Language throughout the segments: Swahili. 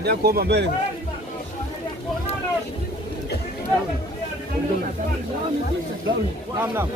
Ndio kuomba mbele. Naam.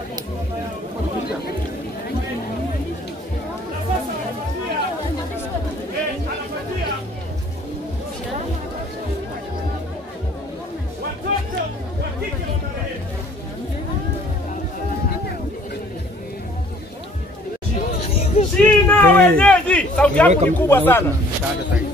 Sina wenyeji, sauti yangu ni kubwa sana.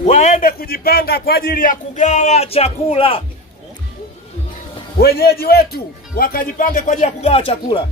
Waende kujipanga kwa ajili ya kugawa chakula. Wenyeji wetu wakajipange kwa ajili ya kugawa chakula.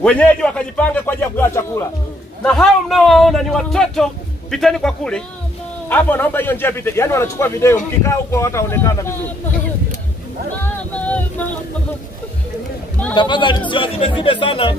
Wenyeji wakajipange kwa ajili ya kugawa chakula. Na hao mnaowaona ni watoto, piteni kwa kule. Hapo naomba hiyo njia pite. Yaani wanachukua video, mkikaa huko hataonekana vizuri. Tafadhali msiwazibe sana.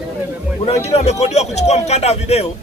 Kuna wengine wamekodiwa kuchukua mkanda wa video.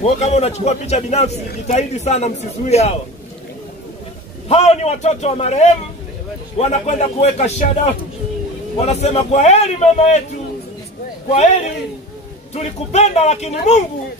Kwa kama unachukua picha binafsi, jitahidi sana msizuie hao. Hao ni watoto wa marehemu, wanakwenda kuweka shada. Wanasema kwa heri mama yetu. Kwa heri, tulikupenda lakini Mungu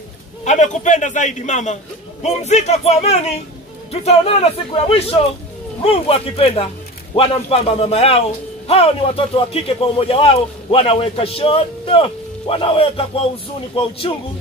amekupenda zaidi mama. Pumzika kwa amani. Tutaonana siku ya mwisho, Mungu akipenda. Wanampamba mama yao. Hao ni watoto wa kike kwa umoja wao, wanaweka shodo, wanaweka kwa huzuni, kwa uchungu.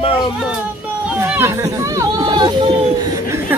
Mama.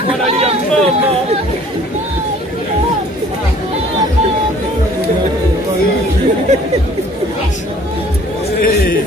Wanalia mama.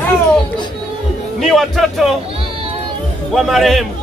Hao ni watoto wa marehemu.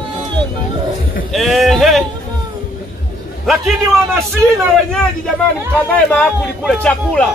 Lakini wanashina wenyeji jamani, mkandae maakuli kule chakula.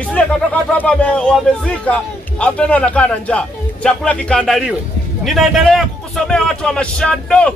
Isije katoka watu hapa wamezika, hapo tena anakaa na njaa. Chakula kikaandaliwe. Ninaendelea kukusomea watu wa mashado.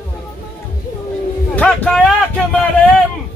Kaka yake marehemu.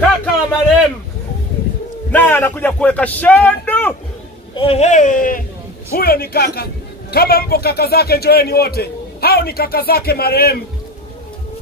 Kaka wa marehemu. Naye anakuja kuweka shado. Huyo ni kaka. Kama mpo kaka zake njoeni wote. Hao ni kaka zake marehemu.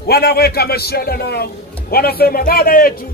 Wanaweka mashada nao. Wanasema dada yetu.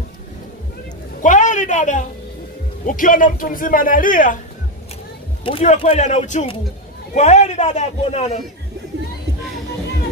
Kwa heri dada. Ukiona mtu mzima analia, ujue kweli ana uchungu. Kwa heri dada ya kuonana.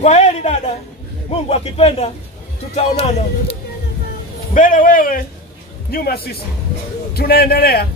Kwa heri dada. Mungu akipenda tutaonana. Mbele wewe, nyuma sisi. Tunaendelea.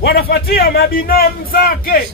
Wanafuatia mabinamu zake.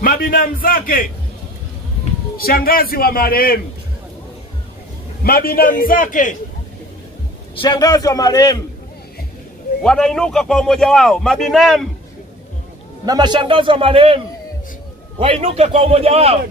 Mabinamu zake. Shangazi wa marehemu. Mabinamu zake. Shangazi wa marehemu. Wanainuka kwa umoja wao. Mabinamu na mashangazi wa marehemu wainuke kwa umoja wao.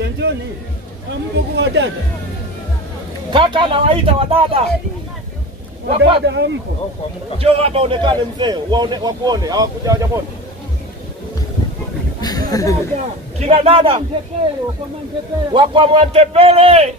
Kaka anawaita wadada. Wadada hampo. Njoo hapa onekane mzee, wakuone, hawajakuona. Kina dada wakwa Mwantepele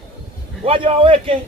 waje waweke,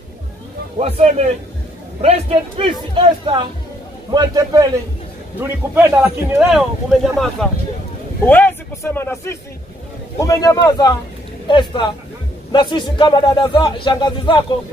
waseme rest in peace Esther Mwantepele, tulikupenda lakini leo umenyamaza. Huwezi kusema na sisi, umenyamaza Esther. Na sisi kama dada shangazi zako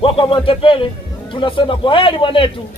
wakwa Mwantepele tunasema kwa heri mwanetu.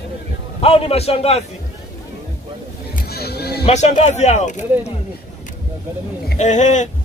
Hao ni mashangazi. Mashangazi hao.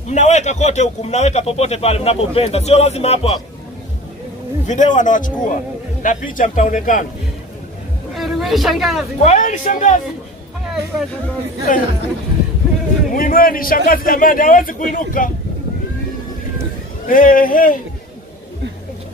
Mnaweka kote huku, mnaweka popote pale mnapopenda. Sio lazima hapo hapo. Video wanawachukua na picha mtaonekana. Shangazi. Kwa heri shangazi. Muinweni shangazi jamani, hawezi kuinuka.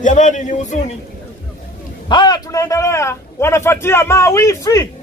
Jamani ni huzuni. Haya tunaendelea, wanafuatia mawifi.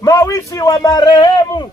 Mawifi wa marehemu.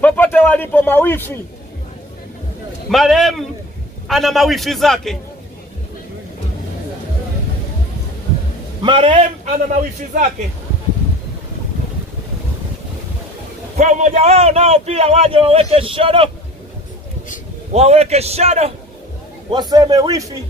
Popote walipo mawifi. Marehemu ana mawifi zake. Marehemu ana mawifi zake. Kwa umoja wao nao pia waje waweke shadow. Waweke shadow. Waseme wifi,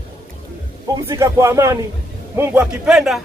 pumzika kwa amani. Mungu akipenda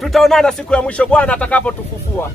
tutaonana siku ya mwisho Bwana atakapotufufua.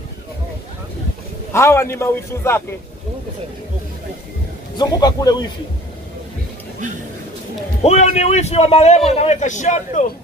Hawa ni mawifi zake. Zunguka kule wifi. Huyo ni wifi wa marehemu anaweka shadow.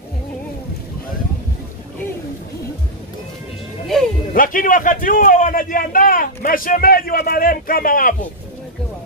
Lakini wakati huo wanajiandaa mashemeji wa marehemu kama wapo.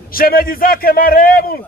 Shemeji zake marehemu.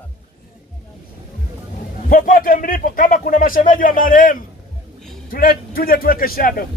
Popote mlipo kama kuna mashemeji wa marehemu, tuje tuweke shadow.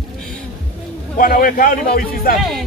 Wanaweka, hao ni mawifi zake.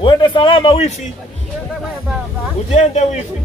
Uende salama wifi. Ujende wifi.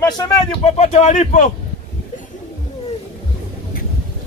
Mashemeji popote walipo.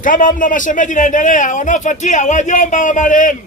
Kama mna mashemeji naendelea, wanaofuatia wajomba wa marehemu.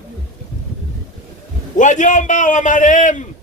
Wajomba wa marehemu.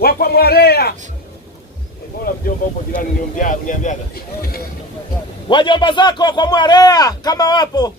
Wako Mwarea. Mbona mjomba upo jirani uniambiaga? Wajomba zako wako Mwarea kama wapo.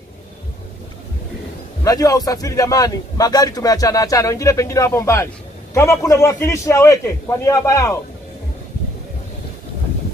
Najua usafiri jamani, magari tumeachana, wengine pengine wapo mbali. Kama kuna mwakilishi aweke kwa niaba yao.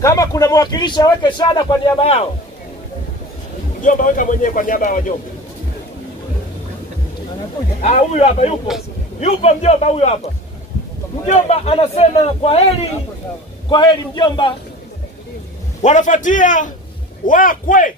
Kama kuna mwakilishi aweke shada kwa niaba yao. Mjomba weka mwenyewe kwa niaba ya wajomba. Huyu hapa yupo. Yupo mjomba huyu hapa. Mjomba anasema kwa heri mjomba. Wanafuatia wakwe.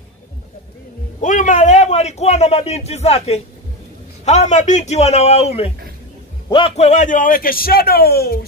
Huyu marehemu alikuwa na mabinti zake. Hawa mabinti wana waume. Wakwe waje waweke shadow.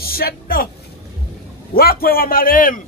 Wakwe wa marehemu.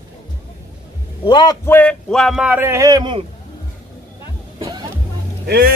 Wakwe wa marehemu.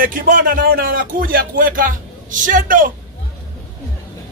Kibona naona anakuja kuweka shadow.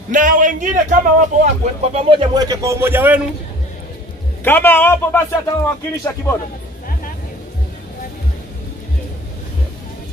Na wengine kama wapo wakwe, kwa pamoja muweke kwa umoja wenu. Kama wapo basi atawawakilisha Kibona.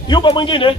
Yupo mwingine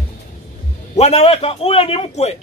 wanaweka, huyo ni mkwe.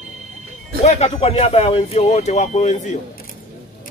Weka tu kwa niaba ya wenzio wote, wakwe wenzio.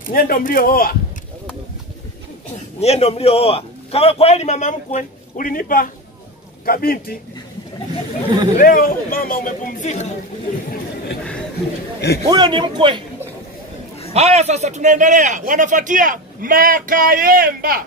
Nyendo mliooa. Kama kwa hili mama mkwe ulinipa kabinti. Leo mama umepumzika. Huyo ni mkwe. Haya sasa tunaendelea. Wanafuatia makayemba.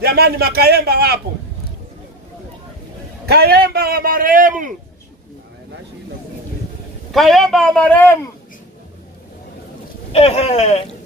Jamani makayemba wapo. Kayemba wa marehemu. Kayemba wa marehemu.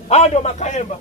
Hao ndio makayemba.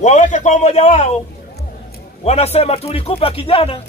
Waweke kwa umoja wao. Wanasema tulikupa kijana,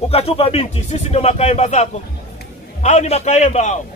ukatupa binti, sisi ndio makayemba zako. Hao ni makayemba hao.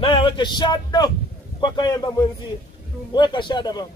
Naye aweke shadow kwa kayemba mwenzie. Weka shada mama.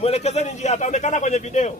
Mwelekezeni njia, ataonekana kwenye video.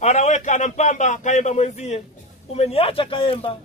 Anaweka, anampamba kayemba mwenzie. Umeniacha kayemba.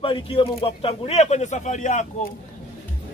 Barikiwe, Mungu akutangulie kwenye safari yako.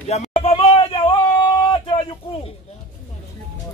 Jamaa pamoja wote wajukuu.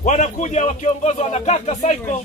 Wanakuja wakiongozwa na kaka Saiko.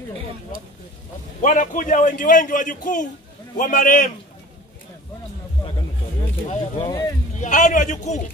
Wanakuja wengi wajukuu wa marehemu. Hao ni wajukuu.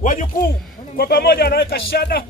Wajukuu kwa pamoja wanaweka shada.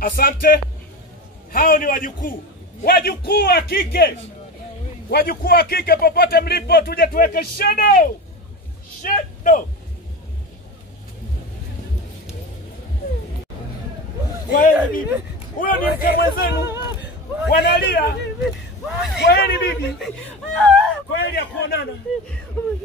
Asante. Hao ni wajukuu. Wajukuu wa kike. Wajukuu wa kike popote mlipo tuje tuweke shadow. Kwaheri bibi. Huyo ni mke mwenzenu. Wanalia. Kwaheri bibi. Kwaheri ya kuonana.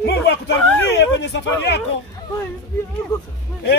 Mungu akutangulie kwenye safari yako.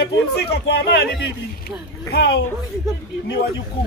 Pumzika kwa amani bibi. Hao ni wajukuu.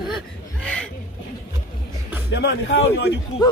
Jamani, hao ni wajukuu.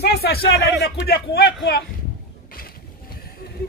Sasa shada linakuja kuwekwa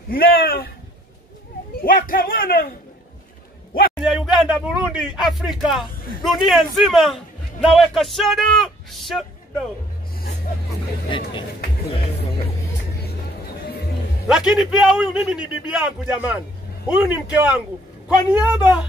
na wakamwana wa Uganda, Burundi, Afrika, dunia nzima naweka shadow. Lakini pia huyu mimi ni bibi yangu jamani. Huyu ni mke wangu. Kwa niaba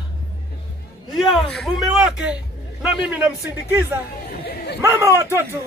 ya mume wake na mimi namsindikiza. Mama watoto,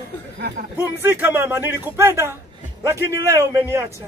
pumzika mama, nilikupenda lakini leo umeniacha.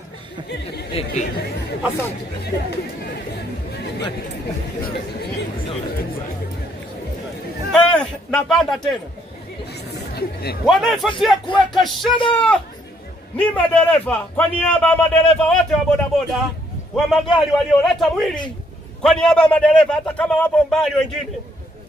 Asante. Napanda tena. Wanaefuatia kuweka shadow ni madereva. Kwa niaba ya madereva wote wa bodaboda, wa magari walioleta mwili, kwa niaba ya madereva, hata kama wapo mbali wengine,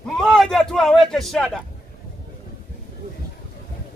mmoja tu aweke shada.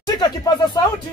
Shika kipaza sauti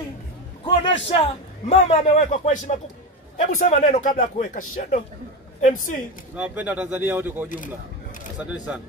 kuonesha mama amewekwa kwa heshima kubwa. Hebu sema neno kabla ya kuweka shadow. MC, tunawapenda Tanzania wote kwa ujumla. Asante sana.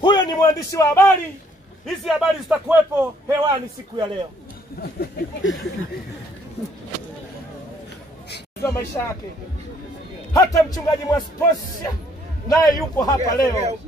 Huyo ni mwandishi wa habari. Hizi habari zitakuwepo hewani siku ya leo. Ndio maisha yake. Hata mchungaji Mwasposia naye yupo hapa leo.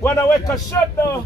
Wanaweka shadow.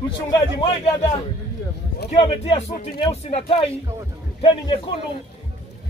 Mchungaji Mwaigaga akiwa ametia suti nyeusi na tai, peni nyekundu,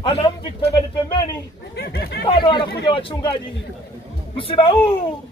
ana mvi pembeni, bado wanakuja wachungaji. Msiba huu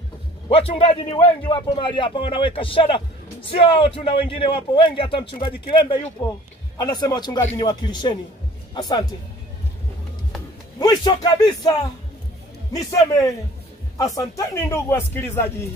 wachungaji ni wengi, wapo mahali hapa wanaweka shada. Sio hao tu, na wengine wapo wengi, hata mchungaji Kilembe yupo. Anasema wachungaji ni wakilisheni. Asante. Mwisho kabisa niseme asanteni ndugu wasikilizaji.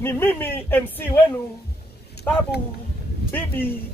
Ni mimi MC wenu, babu bibi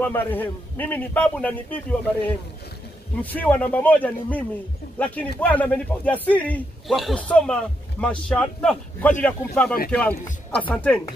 wa marehemu. Mimi ni babu na ni bibi wa marehemu. Mfiwa namba 1 ni mimi, lakini Bwana amenipa ujasiri wa kusoma mashahada kwa ajili ya kumpamba mke wangu. Asanteni.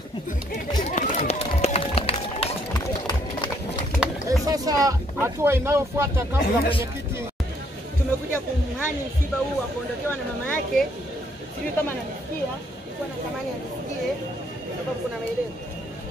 Sasa hatua inayofuata kabla mwenyekiti, tumekuja kumhani msiba huu wa kuondokewa na mama yake. Sijui kama ananisikia, nilikuwa natamani anisikie sababu kuna maelezo.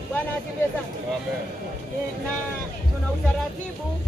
Bwana asifiwe sana. Amen. Na tuna utaratibu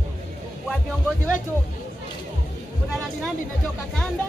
wa viongozi wetu. Kuna rambirambi imetoka kanda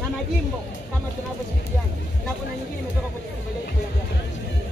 na majimbo kama tunavyoshirikiana, na kuna nyingine imetoka kwenye jimbo letu la Jamhuri.